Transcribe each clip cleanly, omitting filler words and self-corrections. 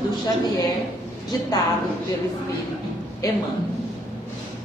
Cândido Xavier, ditado pelo Espírito Emmanuel.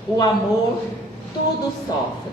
O amor tudo sofre,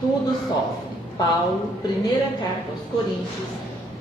tudo sofre. Paulo, primeira carta aos Coríntios,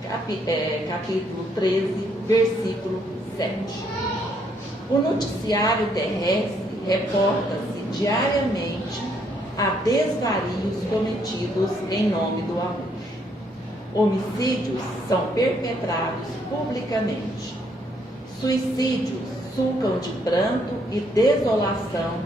capítulo 13, versículo 7. O noticiário terrestre reporta-se diariamente a desvarios cometidos em nome do amor. Homicídios são perpetrados publicamente. Suicídios sulcam de pranto e desolação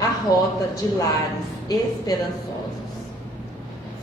a rota de lares esperançosos.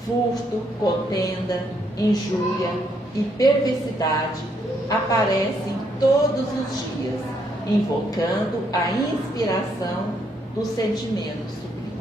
Furto, contenda, injúria e perversidade aparecem todos os dias, invocando a inspiração do sentimento sublime.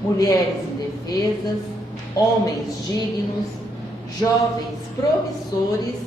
Mulheres indefesas, homens dignos, jovens promissores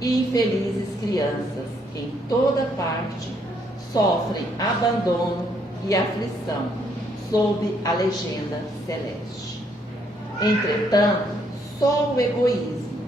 e infelizes crianças, em toda parte, sofrem abandono e aflição sob a legenda celeste. Entretanto, só o egoísmo,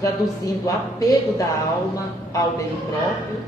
traduzindo o apego da alma ao bem próprio,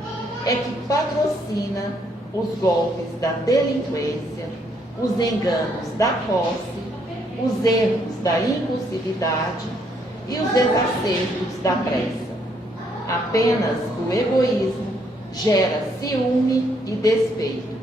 é que patrocina os golpes da delinquência, os enganos da posse, os erros da impulsividade e os desacertos da pressa. Apenas o egoísmo gera ciúme e despeito,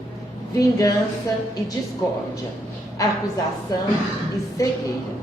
vingança e discórdia, acusação e cegueira.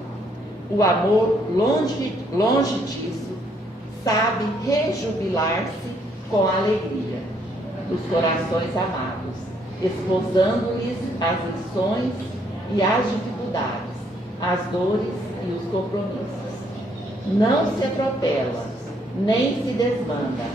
O amor, longe disso, sabe rejubilar-se com a alegria dos corações amados, esposando-lhes as lições e as dificuldades, as dores e os compromissos. Não se atropela, nem se desmanda,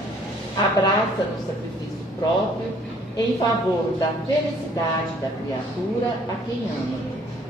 abraça no sacrifício próprio em favor da felicidade da criatura a quem ama,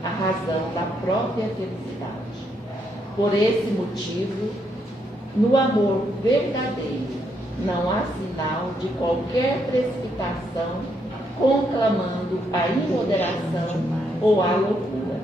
a razão da própria felicidade. Por esse motivo, no amor verdadeiro, não há sinal de qualquer precipitação conclamando a imoderação ou a loucura.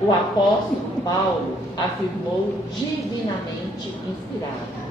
O apóstolo Paulo afirmou divinamente inspirado: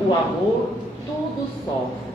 o amor tudo sofre.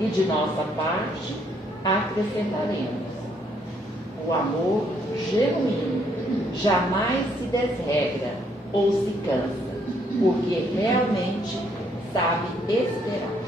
E de nossa parte, acrescentaremos: o amor genuíno jamais se desregra ou se cansa, porque realmente sabe esperar.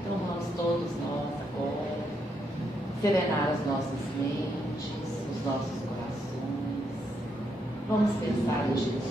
Então vamos todos nós agora serenar as nossas mentes, os nossos corações. Vamos pensar em Jesus,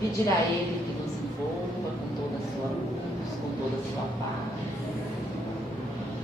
pedir a Ele que nos envolva com toda a sua luz, com toda a sua paz,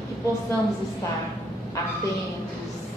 que possamos estar atentos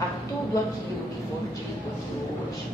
a tudo aquilo que for dito aqui hoje,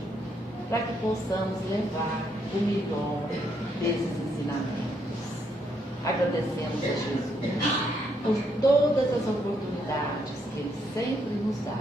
para que possamos levar o melhor desses ensinamentos. Agradecemos a Jesus por todas as oportunidades que Ele sempre nos dá,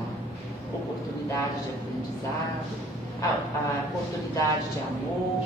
oportunidade de aprendizado, a oportunidade de amor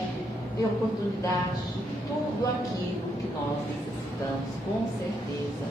e a oportunidade de tudo aquilo que nós necessitamos, com certeza,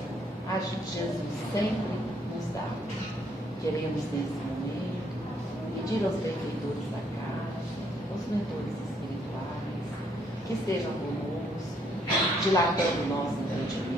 a Jesus sempre nos dá. Queremos, nesse momento, pedir aos benfeitores da casa, aos mentores espirituais, que estejam conosco, dilatando o nosso entendimento,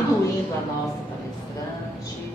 incluindo a nossa palestrante,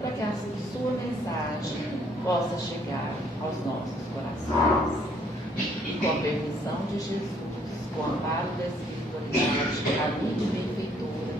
para que a sua mensagem possa chegar aos nossos corações. E com a permissão de Jesus, com o amparo da espiritualidade, a mente benfeitora,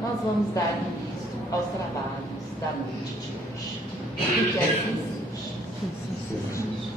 nós vamos dar início aos trabalhos da noite de hoje. E que assim seja.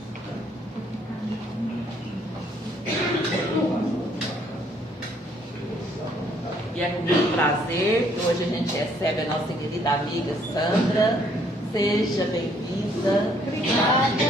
E é com muito prazer que hoje a gente recebe a nossa querida amiga Sandra. Seja bem-vinda. Obrigada.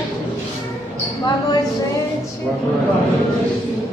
Boa noite, gente. Boa noite.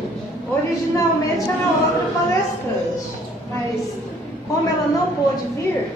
Originalmente era outra palestrante, mas como ela não pôde vir,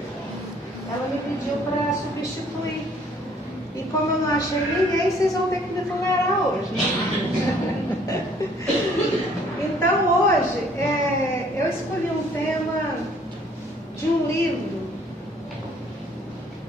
ela me pediu para substituir. E como eu não achei ninguém, vocês vão ter que me tolerar hoje. Então hoje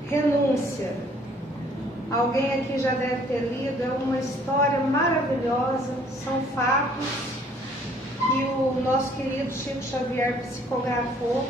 Renúncia. Alguém aqui já deve ter lido, é uma história maravilhosa, são fatos que o nosso querido Chico Xavier psicografou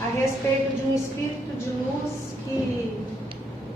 a respeito de um espírito de luz que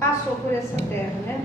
passou por essa terra, né?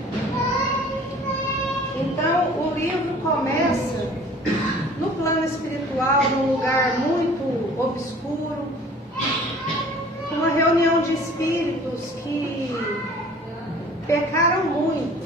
Então, o livro começa no plano espiritual, num lugar muito obscuro, uma reunião de espíritos que pecaram muito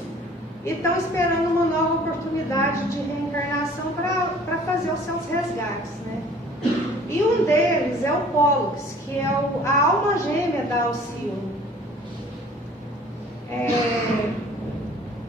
e estão esperando uma nova oportunidade de reencarnação para fazer os seus resgates, né? E um deles é o Pollux, que é a alma gêmea da Alcione.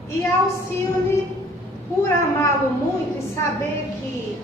E a Alcione, por amá-lo muito e saber que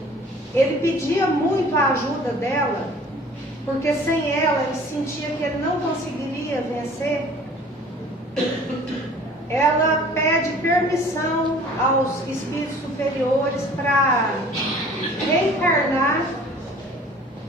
ele pedia muito a ajuda dela, porque sem ela ele sentia que ele não conseguiria vencer, ela pede permissão aos espíritos superiores para reencarnar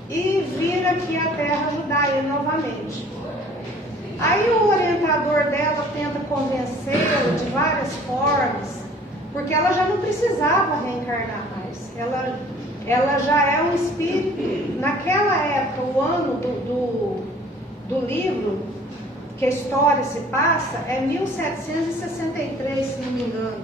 e vir aqui à Terra ajudar ele novamente. Aí o orientador dela tenta convencê-la de várias formas, porque ela já não precisava reencarnar mais. Ela já é um espírito. Naquela época, o ano do livro, que a história se passa, é 1763, se não me engano.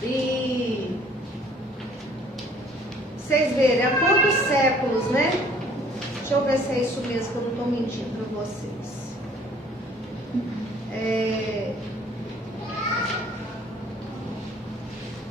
E vocês verem, há quantos séculos, né? Deixa eu ver se é isso mesmo, que eu não estou mentindo para vocês.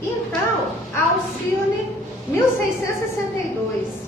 Então, a Alcione, 1662,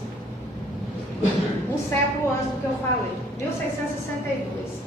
um século antes do que eu falei, 1662.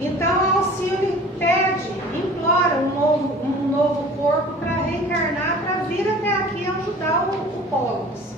Então, a Alcione pede, implora um novo corpo para reencarnar, para vir até aqui ajudar o Pollux.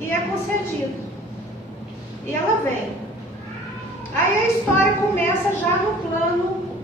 E é concedido. E ela vem. Aí a história começa já no plano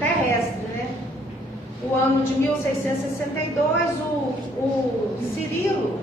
terrestre, né? O ano de 1662, o Cirilo,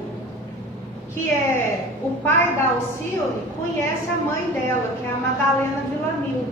que é o pai da Alcione, conhece a mãe dela, que é a Madalena Villamil.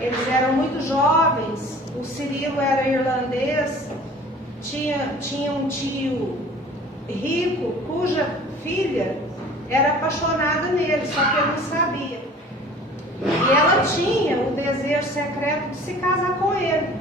Eles eram muito jovens, o Cirilo era irlandês, tinha um tio rico, cuja filha era apaixonada nele, só que ele não sabia. E ela tinha o desejo secreto de se casar com ele.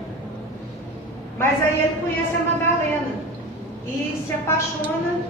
Mas aí ele conhece a Madalena e se apaixona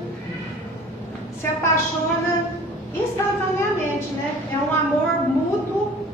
instantaneamente, né? É um amor mútuo,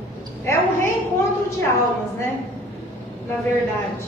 é um reencontro de almas, né? Na verdade.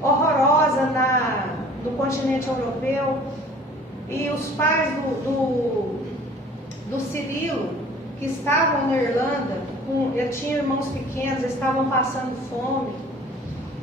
Horrorosa no continente europeu. E os pais do Cirilo, que estavam na Irlanda, ele tinha irmãos pequenos, eles estavam passando fome.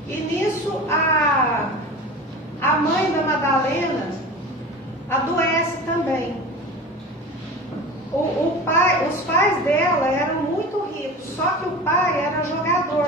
E nisso a mãe da Madalena adoece também. Os pais dela eram muito ricos, só que o pai era jogador.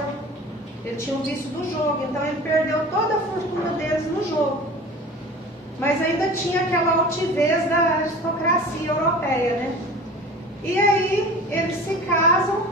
Ele tinha o vício do jogo, então ele perdeu toda a fortuna deles no jogo. Mas ainda tinha aquela altivez da aristocracia europeia, né? E aí eles se casam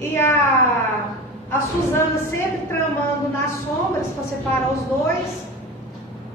e a Susana sempre tramando nas sombras para separar os dois.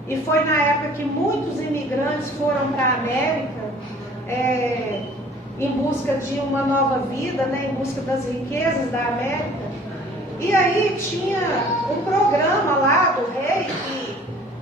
E foi na época que muitos imigrantes foram para a América em busca de uma nova vida, né? Em busca das riquezas da América. E aí tinha um programa lá do rei que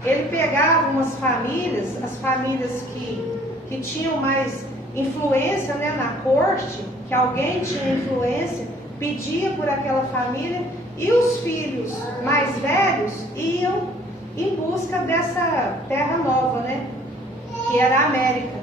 ele pegava umas famílias, as famílias que tinham mais influência, né, na corte, que alguém tinha influência, pedia por aquela família, e os filhos mais velhos iam em busca dessa terra nova, né, que era a América.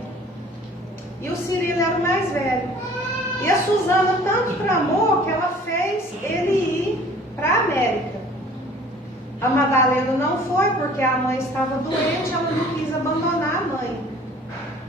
E o Cirilo era o mais velho. E a Susana tanto tramou que ela fez ele ir para a América. A Madalena não foi porque a mãe estava doente, ela não quis abandonar a mãe.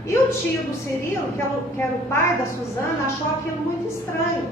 E o tio do Cirilo, que era o pai da Susana, achou aquilo muito estranho.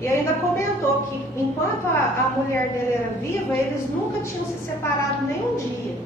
E ainda comentou que enquanto a mulher dele era viva, eles nunca tinham se separado nem um dia.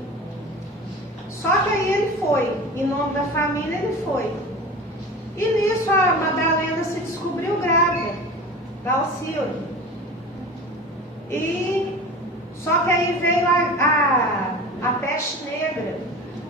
Só que aí ele foi, em nome da família ele foi. E nisso a Madalena se descobriu grávida. da Alcione. E só que aí veio a peste negra.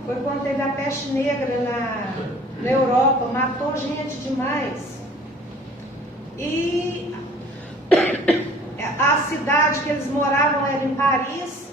Foi quando teve a peste negra na Europa, matou gente demais. E a cidade que eles moravam era em Paris.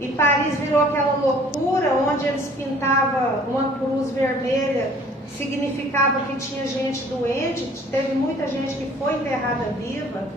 E Paris virou aquela loucura onde eles pintavam uma cruz vermelha, significava que tinha gente doente, teve muita gente que foi enterrada viva.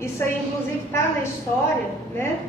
Isso aí inclusive está na história, né?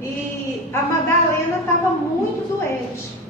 E a Madalena estava muito doente.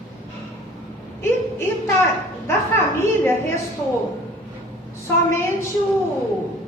Da família restou somente o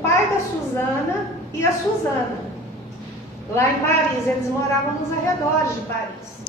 pai da Susana e a Susana. Lá em Paris, eles moravam nos arredores de Paris.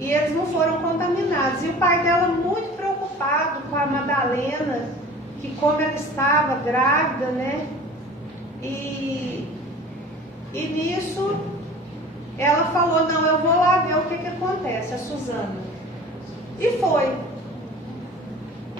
E eles não foram contaminados. E o pai dela muito preocupado com a Madalena, que como ela estava grávida, né? E nisso ela falou, não, eu vou lá ver o que acontece, a Susana. E foi.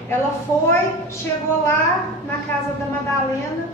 Ela foi, chegou lá na casa da Madalena.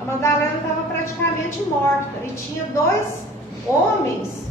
A Madalena estava praticamente morta. E tinha 2 homens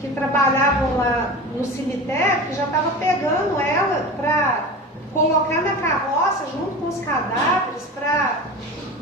que trabalhavam lá no cemitério, que já estavam pegando ela para colocar na carroça junto com os cadáveres para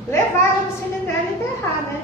levar ela no cemitério e enterrar, né?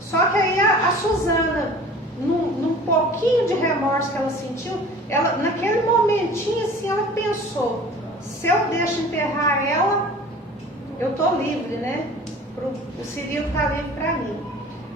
Só que aí a Susana, num pouquinho de remorso que ela sentiu, ela, naquele momentinho assim, ela pensou, se eu deixo enterrar ela, eu tô livre, né? O Cirilo tá livre para mim.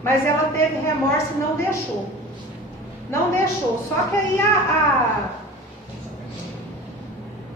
Mas ela teve remorso e não deixou. Não deixou. Só que aí a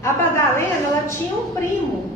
Madalena, ela tinha um primo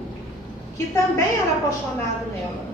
que também era apaixonado nela.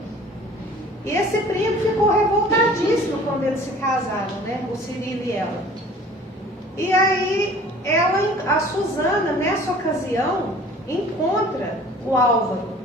E esse primo ficou revoltadíssimo quando eles se casaram, né? O Cirilo e ela. E aí a Susana, nessa ocasião, encontra o Álvaro.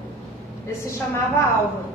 Ele se chamava Álvaro.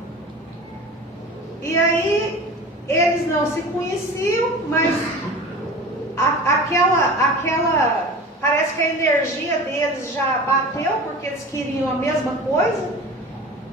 E aí eles não se conheciam, mas parece que a energia deles já bateu, porque eles queriam a mesma coisa.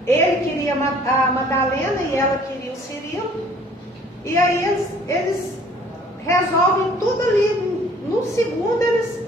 Ele queria a Madalena e ela queria o Cirilo. E aí eles resolvem tudo ali. Num segundo eles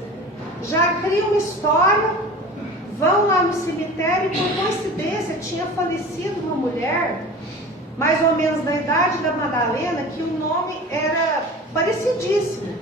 já criam uma história, vão lá no cemitério e por coincidência tinha falecido uma mulher, mais ou menos da idade da Madalena, que o nome era parecidíssimo.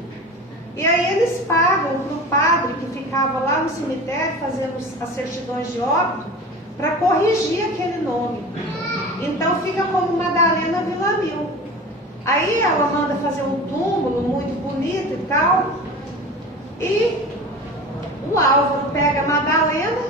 E aí eles pagam para o padre que ficava lá no cemitério fazendo as certidões de óbito para corrigir aquele nome. Então fica como Madalena Villamil. Aí ela manda fazer um túmulo muito bonito e tal. E o Álvaro pega a Madalena,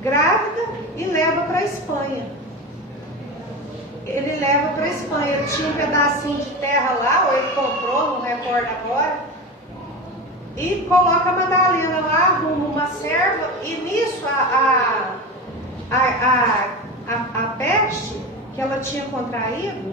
grávida, e leva para a Espanha. Ele leva para a Espanha. Ele tinha um pedacinho de terra lá, ou ele comprou, não recordo agora. E coloca a Madalena lá, arruma uma serva, e nisso a peste que ela tinha contraído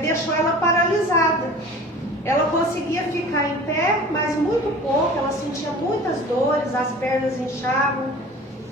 deixou ela paralisada. Ela conseguia ficar em pé, mas muito pouco, ela sentia muitas dores, as pernas inchavam,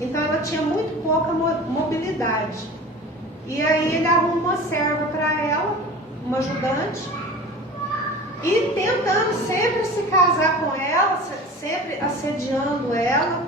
então ela tinha muito pouca mobilidade. E aí ele arruma uma serva para ela, uma ajudante, e tentando sempre se casar com ela, sempre assediando ela,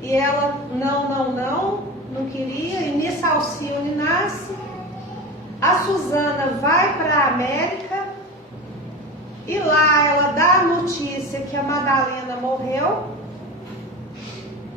e ela não queria, e nisso a Alcione nasce. A Susana vai para a América, e lá ela dá a notícia que a Madalena morreu,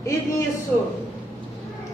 e nisso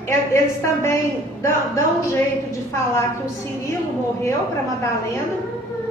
eles também dão um jeito de falar que o Cirilo morreu para a Madalena,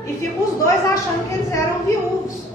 e ficam os dois achando que eles eram viúvos.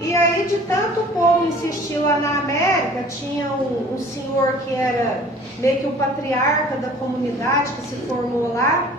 E aí, de tanto o povo insistir lá na América, tinha um senhor que era meio que o patriarca da comunidade que se formou lá.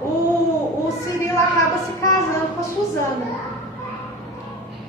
O Cirilo acaba se casando com a Susana.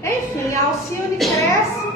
Enfim, a Alcione cresce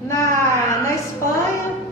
na Espanha.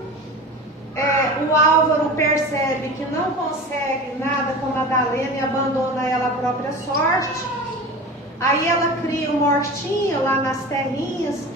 O Álvaro percebe que não consegue nada com a Madalena e abandona ela à própria sorte. Aí ela cria uma hortinha lá nas terrinhas.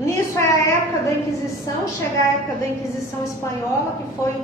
Nisso é a época da Inquisição, chega a época da Inquisição Espanhola, que foi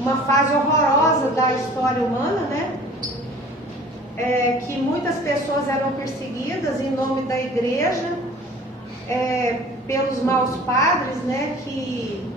uma fase horrorosa da história humana, né? Que muitas pessoas eram perseguidas em nome da igreja, pelos maus padres, né? Que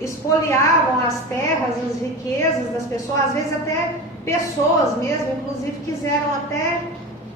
espoliavam as terras, as riquezas das pessoas, às vezes até pessoas mesmo, inclusive quiseram até,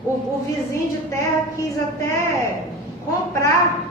o vizinho de terra quis até comprar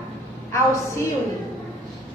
Alcione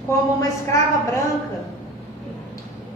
como uma escrava branca.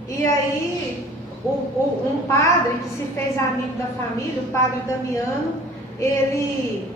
E aí um padre que se fez amigo da família, o padre Damiano, ele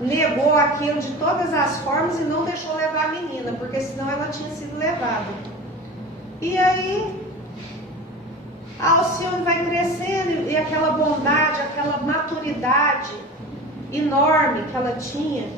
negou aquilo de todas as formas e não deixou levar a menina, porque senão ela tinha sido levada. E aí a Alcione vai crescendo e aquela bondade, aquela maturidade enorme que ela tinha,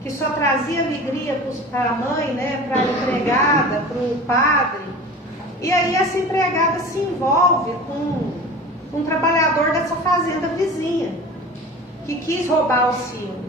que só trazia alegria para a mãe, né, para a empregada, para o padre. E aí essa empregada se envolve com um trabalhador dessa fazenda vizinha, que quis roubar Alcione.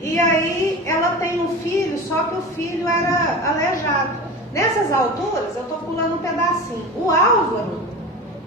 E aí ela tem um filho, só que o filho era aleijado. Nessas alturas, eu estou pulando um pedacinho, o Álvaro,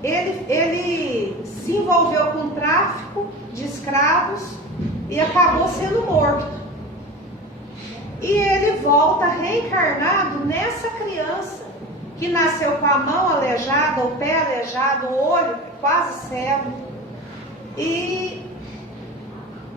ele se envolveu com o tráfico de escravos e acabou sendo morto. E ele volta reencarnado nessa criança que nasceu com a mão aleijada, o pé aleijado, o olho quase cego. E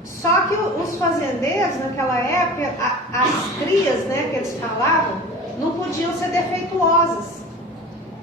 só que os fazendeiros naquela época, as crias, né, que eles falavam, não podiam ser defeituosas.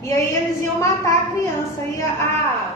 E aí eles iam matar a criança. E a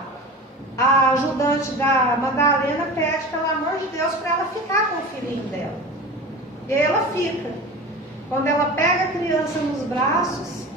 ajudante da Madalena pede, pelo amor de Deus, para ela ficar com o filhinho dela. E aí ela fica. Quando ela pega a criança nos braços,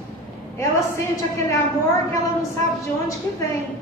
ela sente aquele amor que ela não sabe de onde que vem.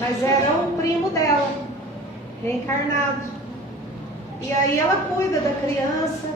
Mas era um primo dela, reencarnado. E aí ela cuida da criança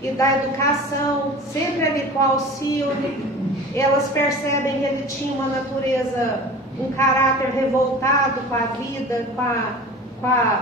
e da educação, sempre ali com a Alcione. Elas percebem que ele tinha uma natureza, um caráter revoltado com a vida,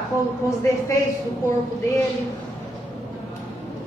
com os defeitos do corpo dele.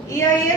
E aí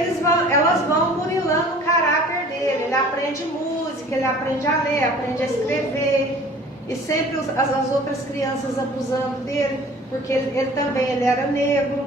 elas vão burilando o caráter dele. Ele aprende música, ele aprende a ler, aprende a escrever. E sempre as outras crianças abusando dele, porque ele era negro.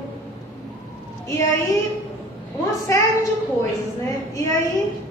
E aí, uma série de coisas, né? E aí,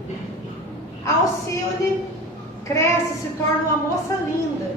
a Alcione cresce, se torna uma moça linda.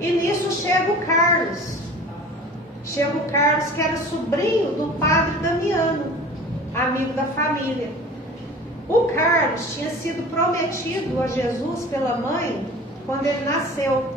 E nisso chega o Carlos. Chega o Carlos, que era sobrinho do padre Damiano, amigo da família. O Carlos tinha sido prometido a Jesus pela mãe quando ele nasceu.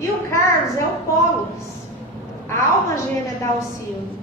E o Carlos é o Pólux, a alma gêmea da Alcione.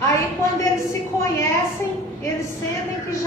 Aí quando eles se conhecem, eles sentem que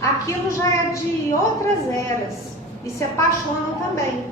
aquilo já é de outras eras e se apaixonam também.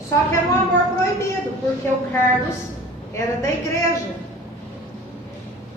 Só que era um amor proibido, porque o Carlos era da igreja.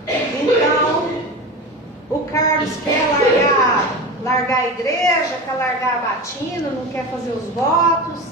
Então, o Carlos quer largar a igreja, quer largar a batina, não quer fazer os votos.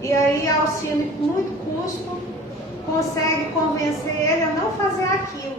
E aí a Alcione, com muito custo, consegue convencer ele a não fazer aquilo.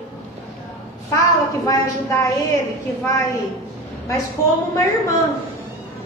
Fala que vai ajudar ele, que vai... Mas como uma irmã,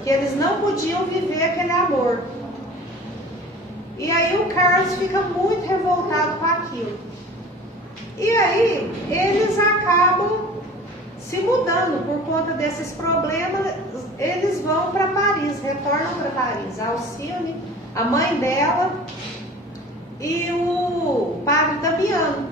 que eles não podiam viver aquele amor. E aí o Carlos fica muito revoltado com aquilo. E aí eles acabam se mudando por conta desses problemas. Eles vão para Paris, retornam para Paris. A Alcione, a mãe dela e o padre Damiano.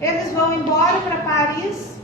Eles vão embora para Paris.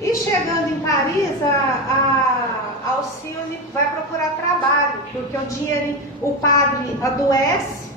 E chegando em Paris, a Alcione vai procurar trabalho, porque o padre adoece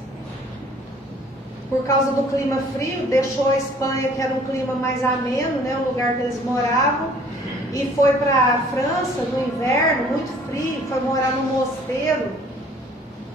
por causa do clima frio, deixou a Espanha, que era um clima mais ameno, né, o lugar que eles moravam, e foi para a França no inverno, muito frio, foi morar no mosteiro.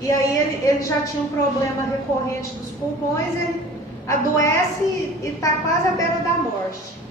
E aí ele já tinha um problema recorrente dos pulmões, ele adoece e está quase à beira da morte.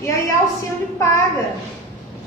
E aí a Alcione paga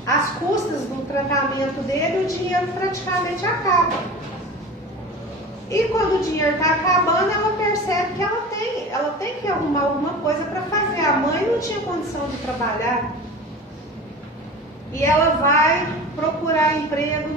as custas do tratamento dele e o dinheiro praticamente acaba. E quando o dinheiro está acabando, ela percebe que ela tem que arrumar alguma coisa para fazer. A mãe não tinha condição de trabalhar. E ela vai procurar emprego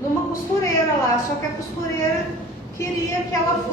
numa costureira lá. Só que a costureira queria que ela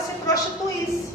se prostituísse.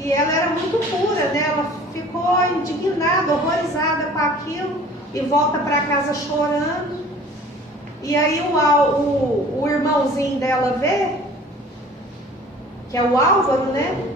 E ela era muito pura, né? Ela ficou indignada, horrorizada com aquilo e volta para casa chorando. E aí o irmãozinho dela vê, que é o Álvaro, né?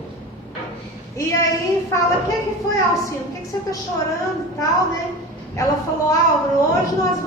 E aí fala: o que foi, Alcino? Por que você está chorando e tal, né? Ela falou: Álvaro, hoje nós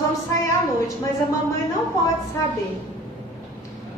vamos sair à noite, mas a mamãe não pode saber.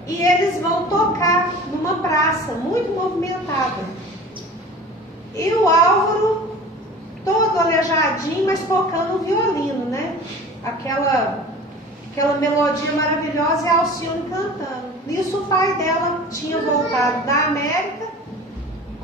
E eles vão tocar numa praça muito movimentada. E o Álvaro, todo aleijadinho, mas tocando o violino, né? Aquela melodia maravilhosa, e a Alcione cantando. Nisso o pai dela tinha voltado da América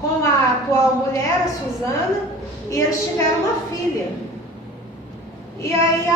com a atual mulher, a Suzana, e eles tiveram uma filha. E aí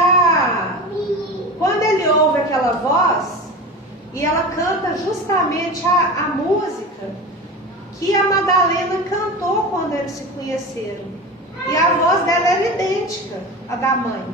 quando ele ouve aquela voz, e ela canta justamente a música que a Madalena cantou quando eles se conheceram. E a voz dela era idêntica à da mãe.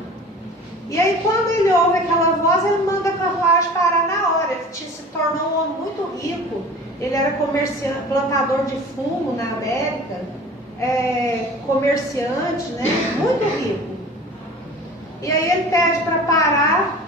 E aí quando ele ouve aquela voz, ele manda a carruagem parar na hora. Ele se tornou um homem muito rico. Ele era plantador de fumo na América, comerciante, né? Muito rico. E aí ele pede para parar.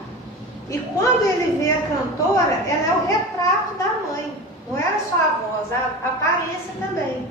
E quando ele vê a cantora, ela é o retrato da mãe. Não era só a voz, a aparência também.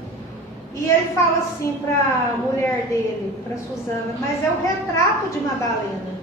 E ele fala assim para a mulher dele, para Suzana: mas é o retrato de Madalena.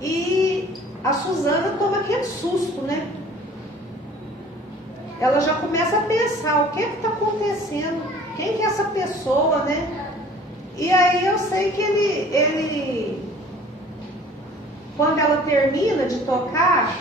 E a Suzana toma aquele susto, né? Ela já começa a pensar: o que está acontecendo? Quem que é essa pessoa, né? E aí eu sei que ele quando ela termina de tocar,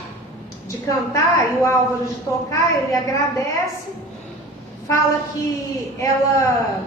de cantar, e o Álvaro de tocar, ele agradece, fala que ela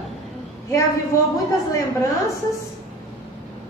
reavivou muitas lembranças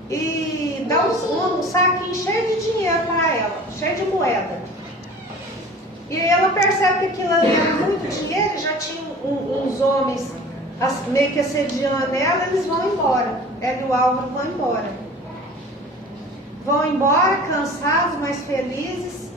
e dá um saquinho cheio de dinheiro para ela, cheio de moeda. E aí ela percebe que aquilo ali era muito dinheiro, já tinha uns homens meio que assediando ela, eles vão embora. Ela e o Álvaro vão embora. Vão embora, cansados, mas felizes.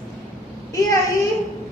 E aí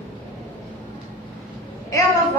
ela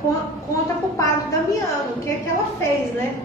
conta para o padre Damiano o que ela fez, né?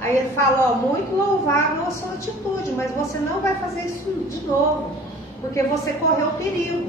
Aí ele fala: muito louvável a sua atitude, mas você não vai fazer isso de novo, porque você correu perigo.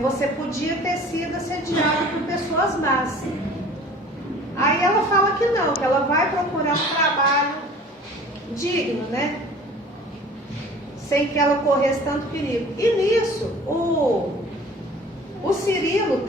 Você podia ter sido assediada por pessoas más. Aí ela fala que não, que ela vai procurar um trabalho digno, né? Sem que ela corresse tanto perigo. E nisso, o Cirilo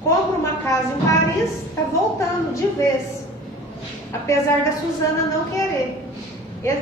compra uma casa em Paris, está voltando de vez, apesar da Suzana não querer. Eles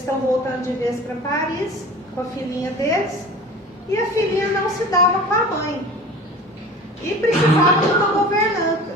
estão voltando de vez para Paris com a filhinha deles, e a filhinha não se dava com a mãe e precisava de uma governanta.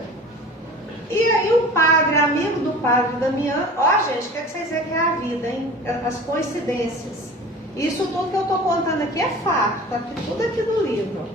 E aí o padre, amigo do padre Damiano, gente, o que vocês veem que é a vida, hein? As coincidências. Isso tudo que eu estou contando aqui é fato, está tudo aqui no livro.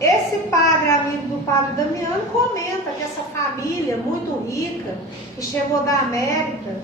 Esse padre, amigo do padre Damiano, comenta que essa família muito rica, que chegou da América,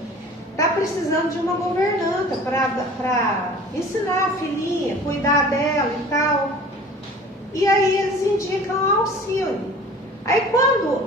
está precisando de uma governanta para ensinar a filhinha, cuidar dela e tal. E aí eles indicam a Alcione. Aí quando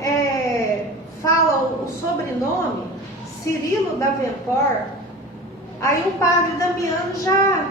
fala o sobrenome, Cirilo Davenport, aí o padre Damiano já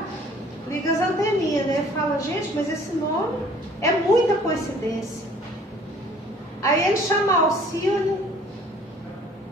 liga as anteninhas, né? Fala: gente, mas esse nome é muita coincidência. Aí ele chama a Alcione,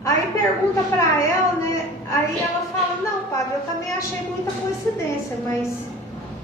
aí pergunta para ela, né? Aí ela fala: não, padre, eu também achei muita coincidência, mas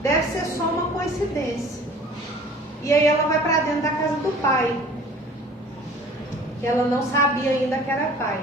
deve ser só uma coincidência. E aí ela vai para dentro da casa do pai, que ela não sabia ainda que era pai.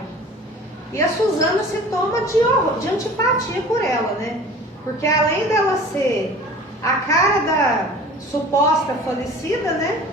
E a Suzana se toma de antipatia por ela, né? Porque além dela ser a cara da suposta falecida, né?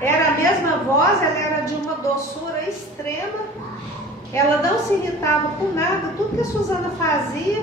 Era a mesma voz, ela era de uma doçura extrema. ela não se irritava com nada, tudo que a Suzana fazia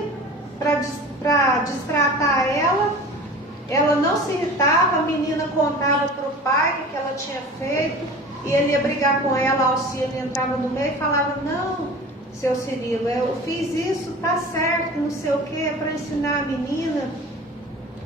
para destratar ela não se irritava. A menina contava para o pai o que ela tinha feito, e ele ia brigar com ela, a Alcine entrava no meio e falava: não, seu Cirilo, eu fiz isso, tá certo, não sei o que, para ensinar a menina.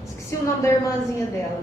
Esqueci o nome da irmãzinha dela.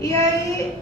E aí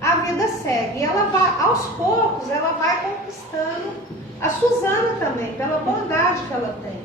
a vida segue, e ela vai, aos poucos, ela vai conquistando a Suzana também, pela bondade que ela tem.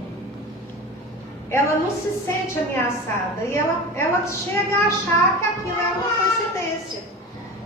Ela não se sente ameaçada, e ela chega a achar que aquilo é uma coincidência.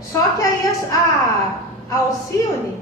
Só que aí a Alcione,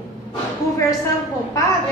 conversando com o padre,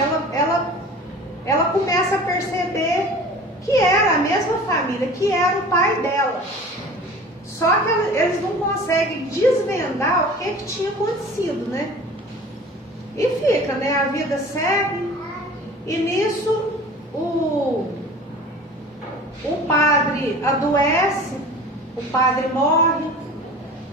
ela começa a perceber que era a mesma família, que era o pai dela. Só que eles não conseguem desvendar o que tinha acontecido, né? E fica, né? A vida segue, e nisso o padre adoece, o padre morre,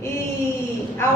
e a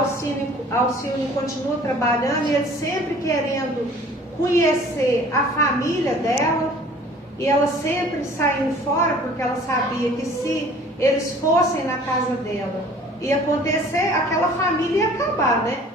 Alcione continua trabalhando, e ele sempre querendo conhecer a família dela, e ela sempre saindo fora, porque ela sabia que se eles fossem na casa dela, ia acontecer, aquela família ia acabar, né?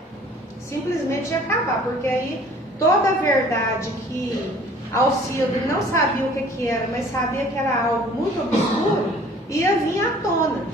Simplesmente ia acabar, porque aí toda a verdade que Alcilde não sabia o que era, mas sabia que era algo muito obscuro, ia vir à tona.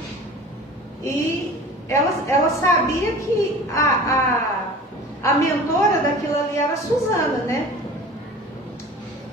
E ela sabia que a mentora daquilo ali era a Suzana, né?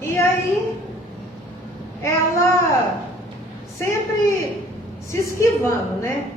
E aí ela sempre se esquivando, né?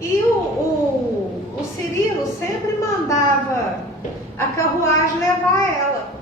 E o Cirilo sempre mandava a carruagem levar ela.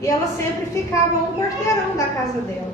E ela sempre ficava a um quarteirão da casa dela.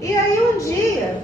E aí um dia,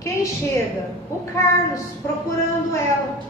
quem chega? O Carlos, procurando ela.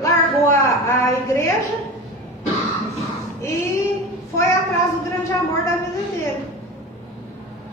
Largou a igreja e foi atrás do grande amor da vida dele.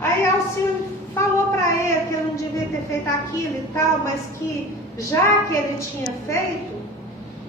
Aí a Alcine falou para ele que ele não devia ter feito aquilo e tal, mas que já que ele tinha feito,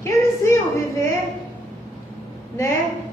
que eles iam viver, né?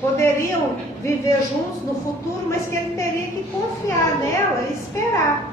Poderiam viver juntos no futuro, mas que ele teria que confiar nela e esperar.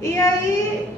E aí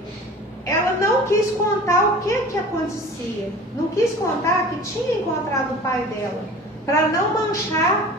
ela não quis contar o que acontecia, não quis contar que tinha encontrado o pai dela, para não manchar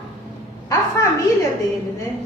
a família dele, né?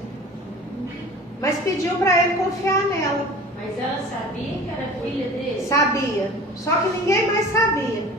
Mas pediu para ele confiar nela. Mas ela sabia que era filha dele? Sabia, só que ninguém mais sabia.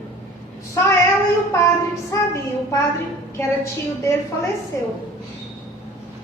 Só ela e o padre que sabiam. O padre, que era tio dele, faleceu.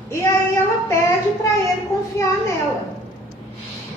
E aí ela pede para ele confiar nela.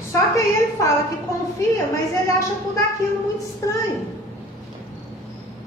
Só que aí ele fala que confia, mas ele acha tudo aquilo muito estranho.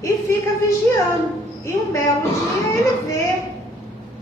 E fica vigiando. E um belo dia ele vê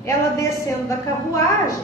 ela descendo da carruagem,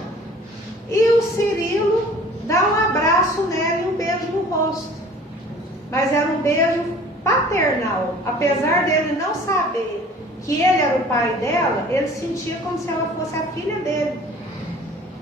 e o Cirilo dá um abraço nela e um beijo no rosto. Mas era um beijo paternal. Apesar dele não saber que ele era o pai dela, ele sentia como se ela fosse a filha dele.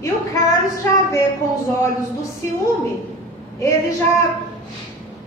E o Carlos já vê com os olhos do ciúme, ele já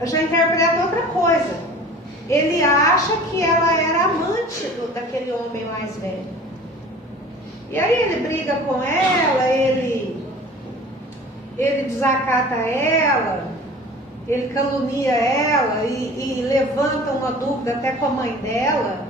interpreta outra coisa. Ele acha que ela era amante daquele homem mais velho. E aí ele briga com ela, ele desacata ela, ele calunia ela e levanta uma dúvida até com a mãe dela.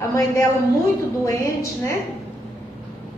A mãe dela muito doente, né?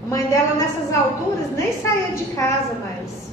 A mãe dela nessas alturas nem saía de casa mais.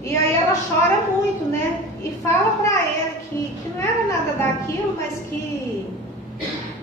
E aí ela chora muito, né? E fala pra ele que não era nada daquilo, mas que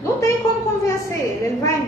não tem como convencer ele. Ele vai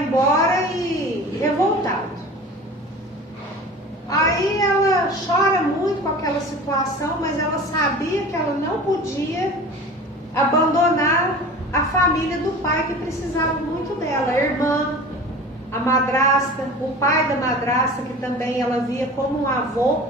embora e revoltado. Aí ela chora muito com aquela situação, mas ela sabia que ela não podia abandonar a família do pai, que precisava muito dela, a irmã, a madrasta, o pai da madrasta, que também ela via como um avô,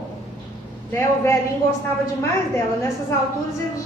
né? O velhinho gostava demais dela. Nessas alturas ele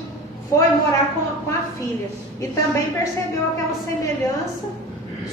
foi morar com a filha e também percebeu aquela semelhança,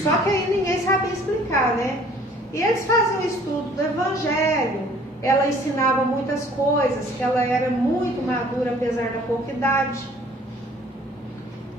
só que aí ninguém sabia explicar, né? E eles faziam o estudo do evangelho, ela ensinava muitas coisas, que ela era muito madura apesar da pouca idade.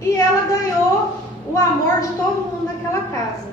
E ela ganhou o amor de todo mundo naquela casa.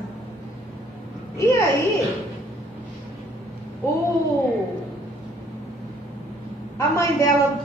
E aí, a mãe dela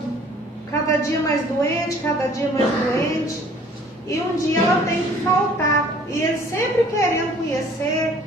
cada dia mais doente, e um dia ela tem que faltar. E ele sempre querendo conhecer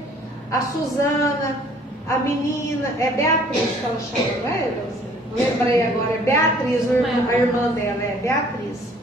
a Suzana, a menina, é Beatriz que ela chama, não é? Lembrei agora, é Beatriz, a irmã dela, é Beatriz.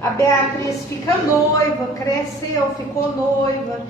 A Beatriz fica noiva, cresceu, ficou noiva.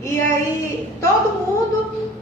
E aí todo mundo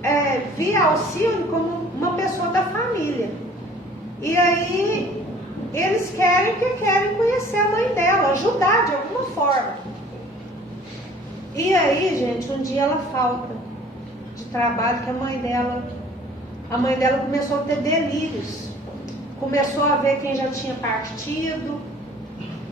via Alcione como uma pessoa da família. E aí eles querem conhecer a mãe dela, ajudar de alguma forma. E aí, gente, um dia ela falta de trabalho, que a mãe dela começou a ter delírios. Começou a ver quem já tinha partido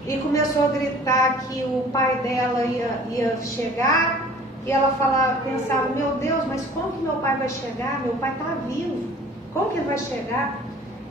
e começou a gritar que o pai dela ia chegar. E ela pensava, meu Deus, mas como que meu pai vai chegar? Meu pai está vivo, como que ele vai chegar?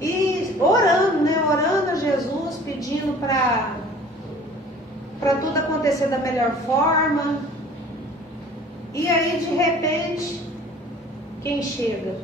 E orando, né? Orando a Jesus, pedindo para tudo acontecer da melhor forma. E aí, de repente, quem chega?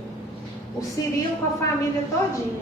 O Cirilo com a família todinha.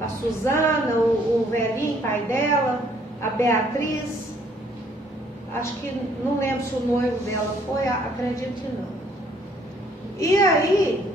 A Suzana, o velhinho, pai dela, a Beatriz. Acho que, não lembro se o noivo dela foi, acredito que não. E aí,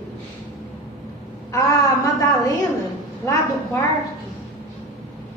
a Madalena, lá do quarto,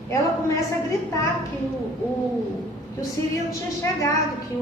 ela começa a gritar que o Cirilo tinha chegado, que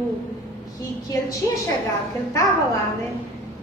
ele tinha chegado, que ele estava lá, né?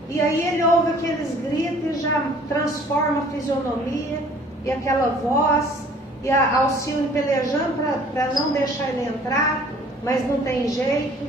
E aí ele ouve aqueles gritos e já transforma a fisionomia e aquela voz, e a Alcione pelejando para não deixar ele entrar, mas não tem jeito.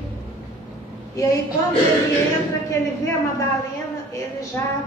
E aí quando ele entra, que ele vê a Madalena, ele já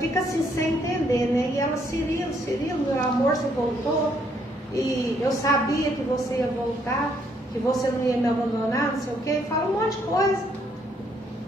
fica assim sem entender, né? E ela, Cirilo, meu amor, você voltou, e eu sabia que você ia voltar, que você não ia me abandonar, não sei o quê, fala um monte de coisa.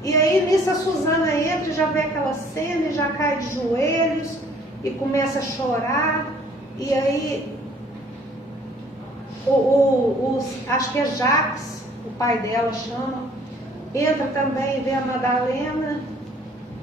E aí nisso a Suzana entra, já vê aquela cena e já cai de joelhos e começa a chorar. E aí acho que é Jacques, o pai dela chama, entra também e vê a Madalena.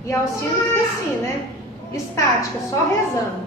E a Alcione fica assim, né? Estática, só rezando.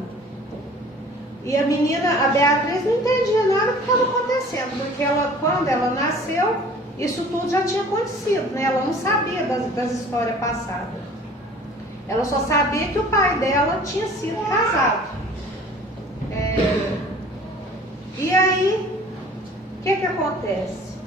E a menina, a Beatriz, não entendia nada do que estava acontecendo, porque quando ela nasceu, isso tudo já tinha acontecido, né? Ela não sabia das histórias passadas. Ela só sabia que o pai dela tinha sido casado. E aí, o que acontece?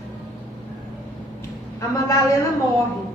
A Madalena morre.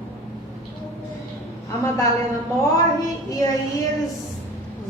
E aí eles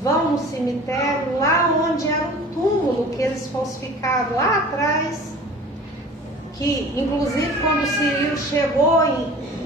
vão no cemitério, lá onde era um túmulo que eles falsificaram lá atrás, que inclusive quando o Cirilo chegou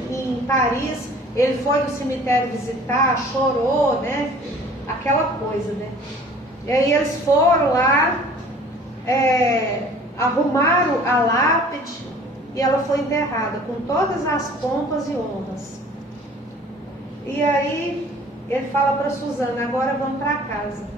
em Paris, ele foi no cemitério visitar, chorou, né? Aquela coisa, né? E aí eles foram lá, arrumaram a lápide e ela foi enterrada com todas as pompas e honras. E aí ele fala para Suzana, agora vamos para casa,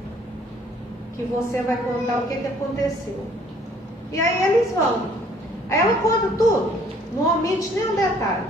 que você vai contar o que aconteceu. E aí eles vão. Aí ela conta tudo, não omite nenhum detalhe.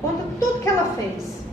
Conta tudo que ela fez.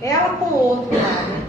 Ela com o outro lá, né?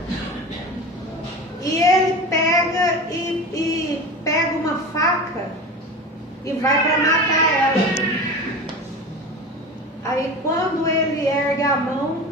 E ele pega e pega uma faca e vai para matar ela. Aí quando ele ergue a mão,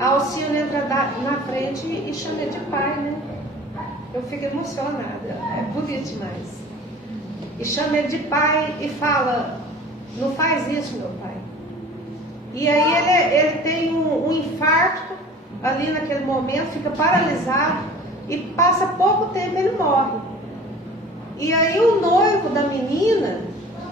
a Alcione entra na frente e chama ele de pai, né? Eu fico emocionada, é bonito demais. E chama ele de pai e fala, não faz isso, meu pai. E aí ele tem um infarto ali naquele momento, fica paralisado e passa pouco tempo ele morre. E aí o noivo da menina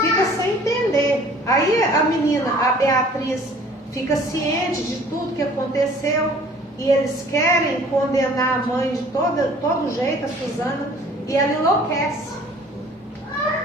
fica sem entender. Aí a menina, a Beatriz, fica ciente de tudo que aconteceu e eles querem condenar a mãe de todo jeito, a Suzana, e ela enlouquece.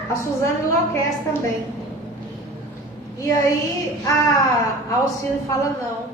A Suzana enlouquece também. E aí a Alcione fala, não,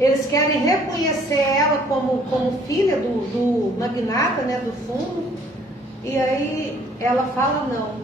Eles querem reconhecer ela como filha do magnata, né, do fundo. E aí ela fala, não,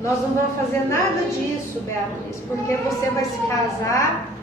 nós não vamos fazer nada disso, Beatriz, porque você vai se casar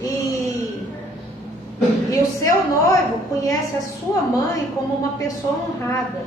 e o seu noivo conhece a sua mãe como uma pessoa honrada.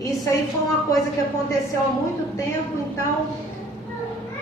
Isso aí foi uma coisa que aconteceu há muito tempo, então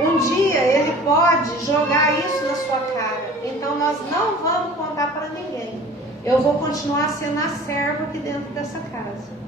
um dia ele pode jogar isso na sua cara. Então nós não vamos contar para ninguém. Eu vou continuar sendo a serva aqui dentro dessa casa.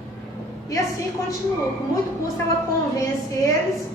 E assim continuou. Com muito custo ela convence eles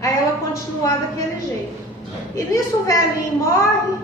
a ela continuar daquele jeito. E nisso o velhinho morre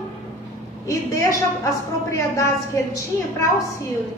e deixa as propriedades que ele tinha para Alcíone.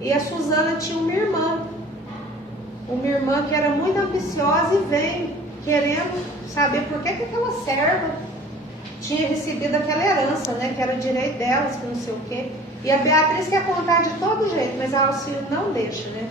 E a Susana tinha uma irmã que era muito ambiciosa e veio querendo saber por que aquela serva tinha recebido aquela herança, né, que era direito delas, que não sei o quê. E a Beatriz quer contar de todo jeito, mas a Alcíone não deixa, né?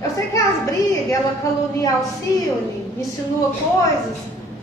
Eu sei que as brigas, ela calunia a Alcíone, insinua coisas,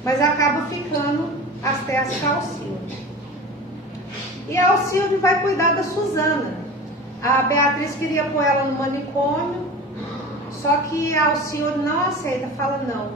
mas acaba ficando as terras com a Alcíone. E a Alcíone vai cuidar da Susana. A Beatriz queria pôr ela no manicômio, só que a Alcíone não aceita, fala, não,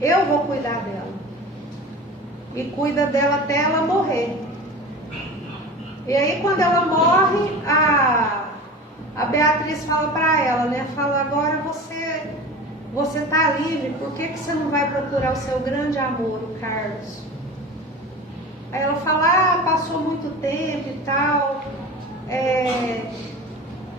eu vou cuidar dela. E cuida dela até ela morrer. E aí quando ela morre, a Beatriz fala para ela, né? Fala, agora você tá livre, por que você não vai procurar o seu grande amor, o Carlos? Aí ela fala, passou muito tempo e tal.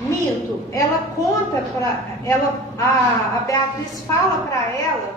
Minto, ela conta para ela, a Beatriz fala para ela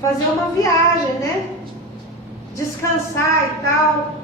fazer uma viagem, né? Descansar e tal.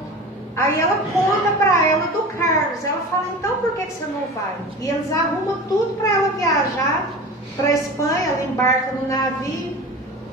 Aí ela conta para ela do Carlos. Ela fala, então por que você não vai? E eles arrumam tudo para ela viajar para a Espanha. Ela embarca no navio.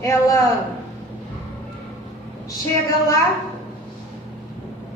Ela chega lá,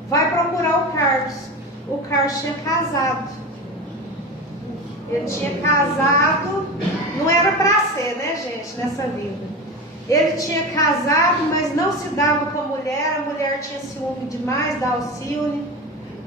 vai procurar o Carlos. O Carlos tinha casado. Ele tinha casado, não era para ser, né, gente, nessa vida. Ele tinha casado, mas não se dava com a mulher tinha ciúme demais da Alcíone,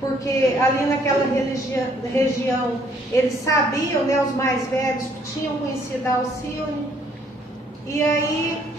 porque ali naquela região, eles sabiam, né, os mais velhos que tinham conhecido a Alcíone, e aí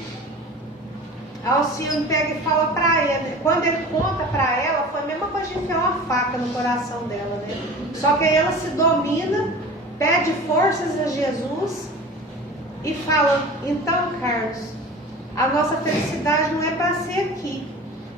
a Alcíone pega e fala para ele, quando ele conta para ela, foi a mesma coisa de enfiar uma faca no coração dela, né? Só que aí ela se domina, pede forças a Jesus e fala, então Carlos, a nossa felicidade não é para ser aqui,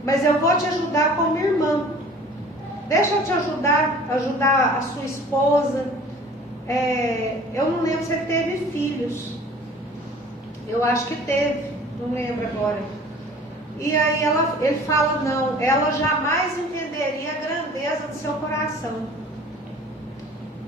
mas eu vou te ajudar como irmã. Deixa eu te ajudar a sua esposa. Eu não lembro se ele teve filhos. Eu acho que teve, não lembro agora. E aí ele fala, não, ela jamais entenderia a grandeza do seu coração.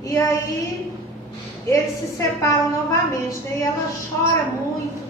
E aí eles se separam novamente, né? E ela chora muito.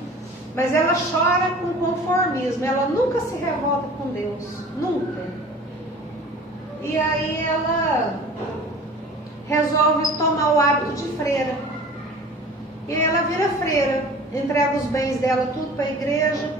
Mas ela chora com conformismo, ela nunca se revolta com Deus, nunca. E aí ela resolve tomar o hábito de freira. E aí ela vira freira, entrega os bens dela tudo para a igreja.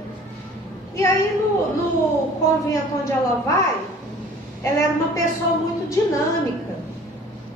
E aí no convento onde ela vai, ela era uma pessoa muito dinâmica.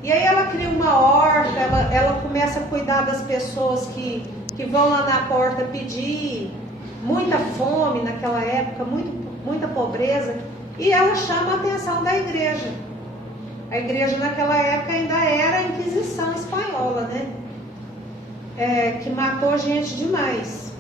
E aí ela cria uma horta, ela começa a cuidar das pessoas que vão lá na porta pedir, muita fome naquela época, muita pobreza, e ela chama a atenção da igreja. A igreja naquela época ainda era a Inquisição espanhola, né? Que matou gente demais.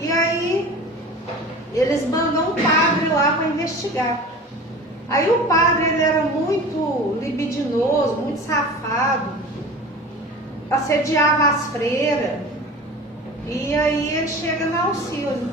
E aí eles mandam um padre lá para investigar. Aí o padre, ele era muito libidinoso, muito safado, assediava as freiras. E aí ele chega na Alcíone.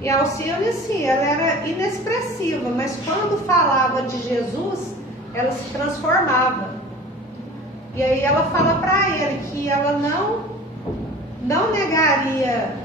E a Alcíone, assim, ela era inexpressiva, mas quando falava de Jesus, ela se transformava. E aí ela fala para ele que ela não negaria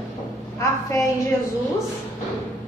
a fé em Jesus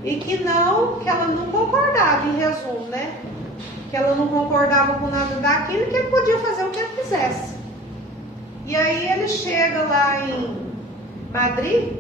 e que ela não concordava, em resumo, né? Que ela não concordava com nada daquilo, que ele podia fazer o que ele quisesse. E aí ele chega lá em Madrid,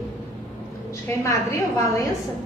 acho que é em Madrid ou Valença,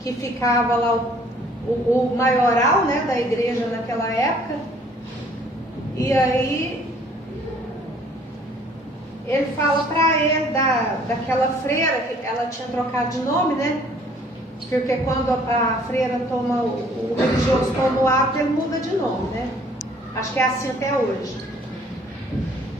que ficava lá o maioral, né, da igreja naquela época. E aí ele fala para ele daquela freira, que ela tinha trocado de nome, né? Porque quando a freira toma, o religioso toma o hábito, ele muda de nome, né? Acho que é assim até hoje.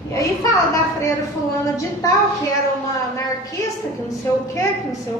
E aí fala da freira fulana de tal, que era uma anarquista, que não sei o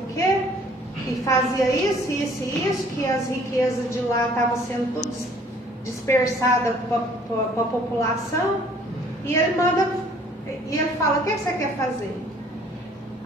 que, que fazia isso, que as riquezas de lá estavam sendo tudo dispersadas para a população. E ele fala, o que você quer fazer?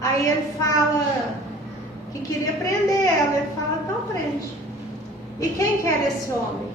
Aí ele fala que queria prender ela. Ele fala, então prende. E quem que era esse homem?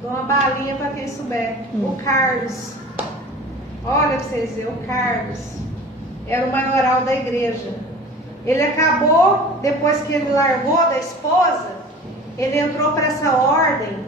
Dou uma balinha para quem souber. O Carlos. Olha para vocês verem, o Carlos era o maioral da igreja. Ele acabou, depois que ele largou da esposa, ele entrou para essa ordem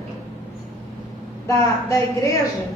da igreja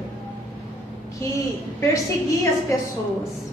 que perseguia as pessoas.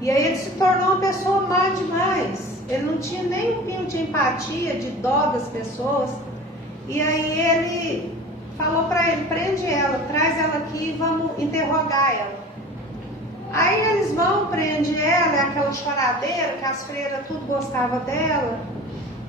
E aí ele se tornou uma pessoa má demais. Ele não tinha nem um pingo de empatia, de dó das pessoas. E aí ele falou para ele, prende ela, traz ela aqui e vamos interrogar ela. Aí eles vão, prende ela, é aquela choradeira, que as freiras tudo gostavam dela.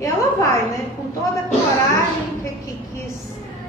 E ela vai, né, com toda a coragem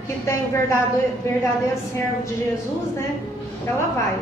que tem o verdadeiro servo de Jesus, né, ela vai.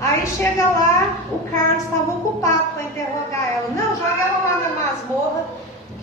Aí chega lá, o Carlos estava ocupado para interrogar ela. Não, joga ela lá na masmorra,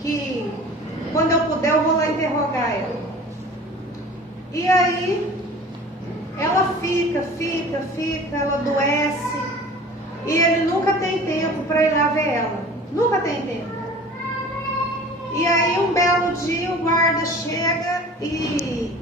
que quando eu puder eu vou lá interrogar ela. E aí ela fica, ela adoece. E ele nunca tem tempo para ir lá ver ela. Nunca tem tempo. E aí um belo dia o guarda chega e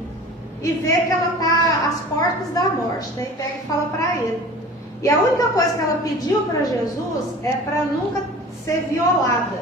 vê que ela está às portas da morte. Daí pega e fala para ele. E a única coisa que ela pediu para Jesus é para nunca ser violada.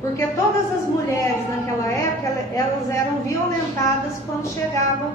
Porque todas as mulheres naquela época, elas eram violentadas quando chegavam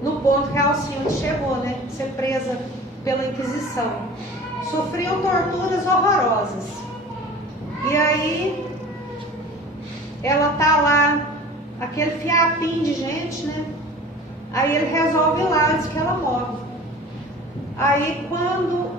no ponto que a Alcione chegou, né? Ser presa pela Inquisição. Sofriam torturas horrorosas. E aí, ela tá lá, aquele fiapinho de gente, né? Aí ele resolve ir lá antes que ela morre. Aí quando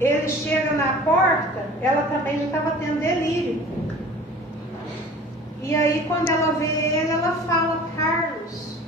ele chega na porta, ela também já estava tendo delírio. E aí quando ela vê ele, ela fala, Carlos,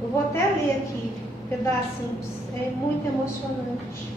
eu vou até ler aqui pedacinhos, é muito emocionante.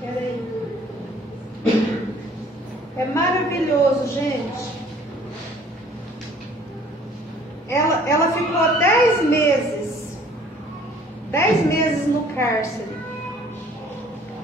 Peraí. É maravilhoso, gente. Ela ficou 10 meses no cárcere.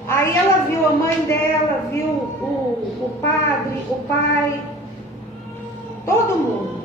Aí ela viu a mãe dela, viu o padre, o pai, todo mundo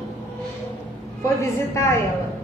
foi visitar ela.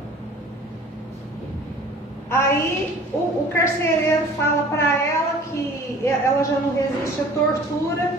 Aí o carcereiro fala para ela que ela já não resiste à tortura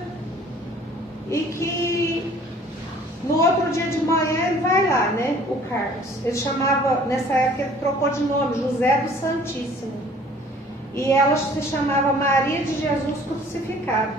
e que no outro dia de manhã ele vai lá, né? O Carlos. Ele chamava, nessa época ele trocou de nome, José do Santíssimo. E ela se chamava Maria de Jesus Crucificado.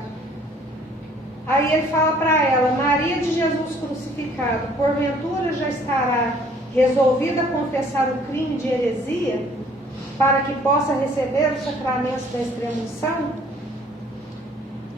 Aí ele fala para ela, Maria de Jesus Crucificado, porventura já estará resolvida a confessar o crime de heresia, para que possa receber os sacramentos da extrema-unção?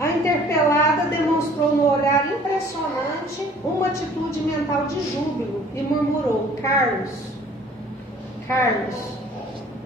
A interpelada demonstrou no olhar impressionante uma atitude mental de júbilo e murmurou, Carlos,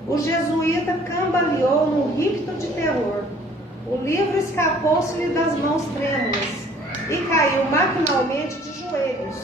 o jesuíta cambaleou num ricto de terror. O livro escapou-se-lhe das mãos trêmulas e caiu maquinalmente de joelhos.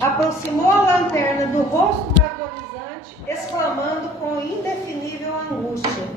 Aproximou a lanterna do rosto do agonizante, exclamando com indefinível angústia,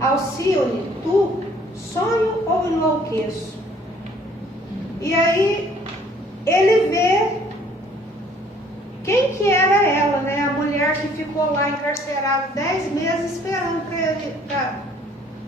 Alcione, tu, sonho ou enlouqueço? E aí ele vê quem que era ela, né? A mulher que ficou lá encarcerada 10 meses esperando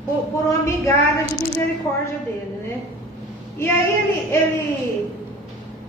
por uma migalha de misericórdia dele, né? E aí ele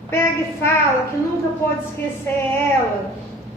pega e fala que nunca pode esquecer ela,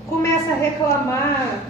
começa a reclamar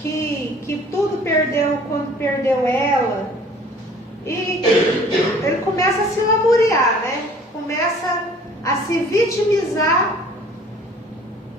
que tudo perdeu quando perdeu ela. E ele começa a se lamuriar, né? Começa a se vitimizar,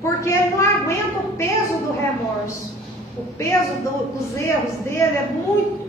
porque ele não aguenta o peso do remorso. O peso dos erros dele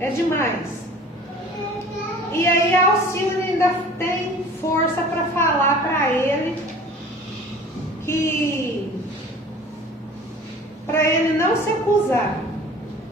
é demais. E aí a Alcíone ainda tem força para falar para ele que para ele não se acusar.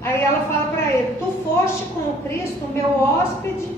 Aí ela fala para ele: tu foste com o Cristo meu hóspede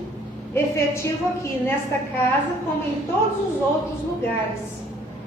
efetivo aqui nesta casa, como em todos os outros lugares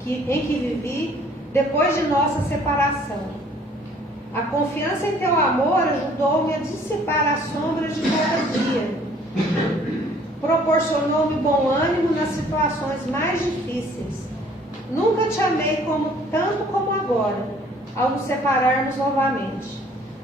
em que vivi depois de nossa separação. A confiança em teu amor ajudou-me a dissipar as sombras de cada dia. Proporcionou-me bom ânimo nas situações mais difíceis. Nunca te amei tanto como agora, ao nos separarmos novamente.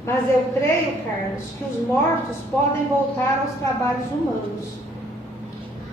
Mas eu creio, Carlos, que os mortos podem voltar aos trabalhos humanos.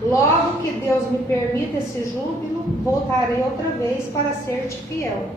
Logo que Deus me permita esse júbilo, voltarei outra vez para ser-te fiel.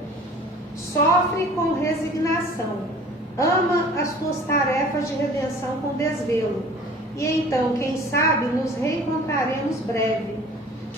Sofre com resignação. Ama as tuas tarefas de redenção com desvelo. E então, quem sabe, nos reencontraremos breve,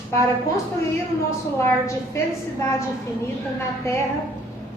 para construir o nosso lar de felicidade infinita na terra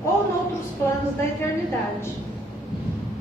ou noutros planos da eternidade.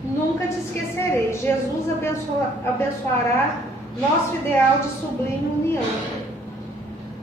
Nunca te esquecerei. Jesus abençoará nosso ideal de sublime união.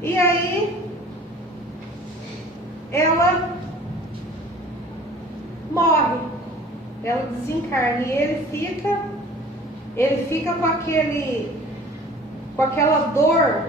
E aí, ela morre, ela desencarna e ele fica com aquela dor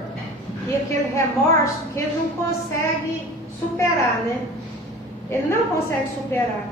e aquele remorso que ele não consegue superar, né? Ele não consegue superar.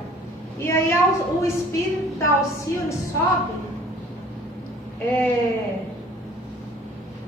E aí o espírito da Alcíone sobe.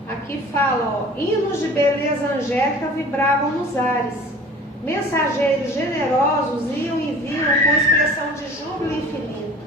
Aqui fala, ó, hinos de beleza angélica vibravam nos ares. Mensageiros generosos iam e vinham com expressão de júbilo infinito.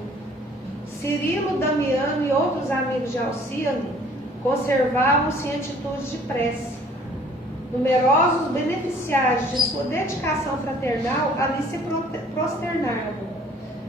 Cirilo, Damiano e outros amigos de Alcíone conservavam-se em atitudes de prece. Numerosos beneficiários de sua dedicação fraternal ali se prosternavam,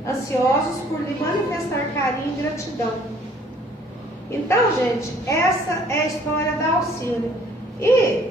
ansiosos por lhe manifestar carinho e gratidão. Então, gente, essa é a história da Alcíone. E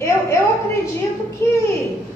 eu acredito que...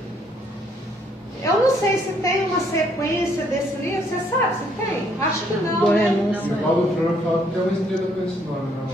Eu não sei se tem uma sequência desse livro. Você sabe se tem? Acho que não, né? O Paulo Freire fala que tem uma estrela com esse nome, não?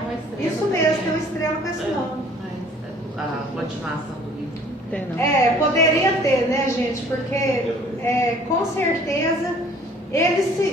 Uma estrela. Isso mesmo, tem uma estrela com esse nome. A continuação do livro. Tem, não. Poderia ter, né, gente? Porque com certeza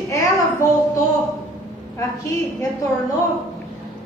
ela voltou aqui, retornou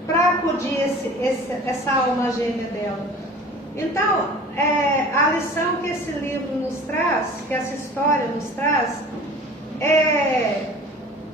para acudir essa alma gêmea dela. Então, a lição que esse livro nos traz, que essa história nos traz, é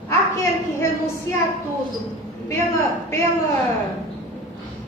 aquele que renuncia a tudo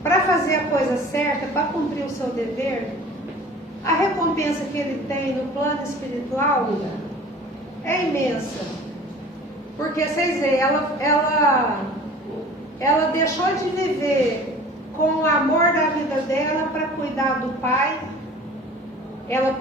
para fazer a coisa certa, para cumprir o seu dever, a recompensa que ele tem no plano espiritual é imensa. Porque vocês veem, ela deixou de viver com o amor da vida dela para cuidar do pai. Ela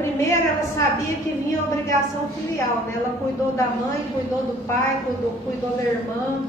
sabia que vinha a obrigação filial, né? Ela cuidou da mãe, cuidou do pai, cuidou da irmã.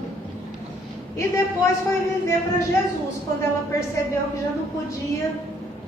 E depois foi viver para Jesus, quando ela percebeu que já não podia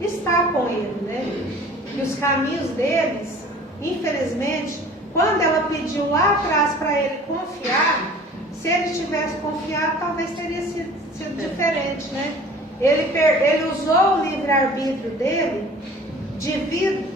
estar com ele, né? E os caminhos deles, infelizmente, quando ela pediu lá atrás para ele confiar, se ele tivesse confiado, talvez teria sido diferente, né? Ele usou o livre-arbítrio dele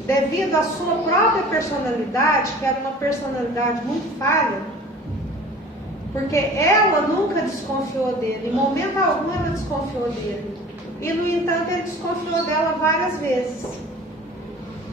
devido à sua própria personalidade, que era uma personalidade muito falha, porque ela nunca desconfiou dele, em momento algum ela desconfiou dele. E, no entanto, ele desconfiou dela várias vezes.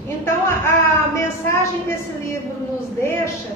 Então, a mensagem que esse livro nos deixa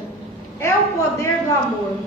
é o poder do amor.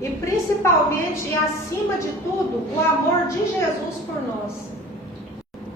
E, principalmente e acima de tudo, o amor de Jesus por nós.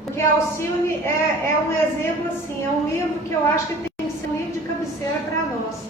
Porque a Alcíone é um exemplo assim, é um livro que eu acho que tem que ser um livro de cabeceira para nós.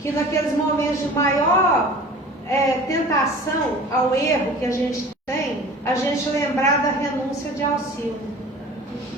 Que naqueles momentos de maior tentação ao erro que a gente tem, a gente lembrar da renúncia de Alcíone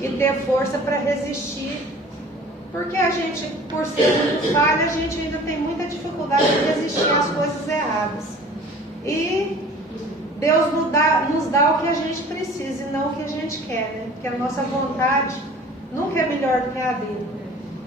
e ter força para resistir, porque a gente, por ser muito falha, a gente ainda tem muita dificuldade de resistir às coisas erradas. E Deus nos dá o que a gente precisa e não o que a gente quer, né? Porque a nossa vontade nunca é melhor do que a dele.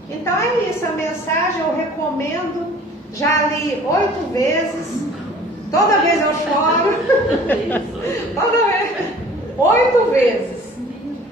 Então é isso, a mensagem eu recomendo, já li 8 vezes, toda vez eu choro, toda vez, 8 vezes.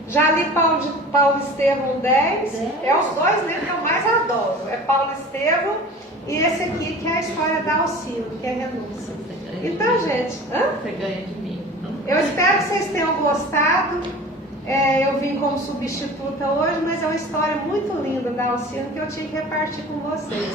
Já li Paulo Estevão 10, é os dois livros que eu mais adoro, é Paulo Estevão e esse aqui que é a história da Alcina, que é renúncia. Então, gente, Você ganha de mim. eu espero que vocês tenham gostado. Eu vim como substituta hoje, mas é uma história muito linda da Alcina que eu tinha que repartir com vocês.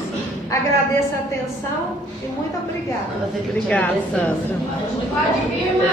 Agradeço a atenção e muito obrigada. Obrigada, Sandra. Pode vir, mãe.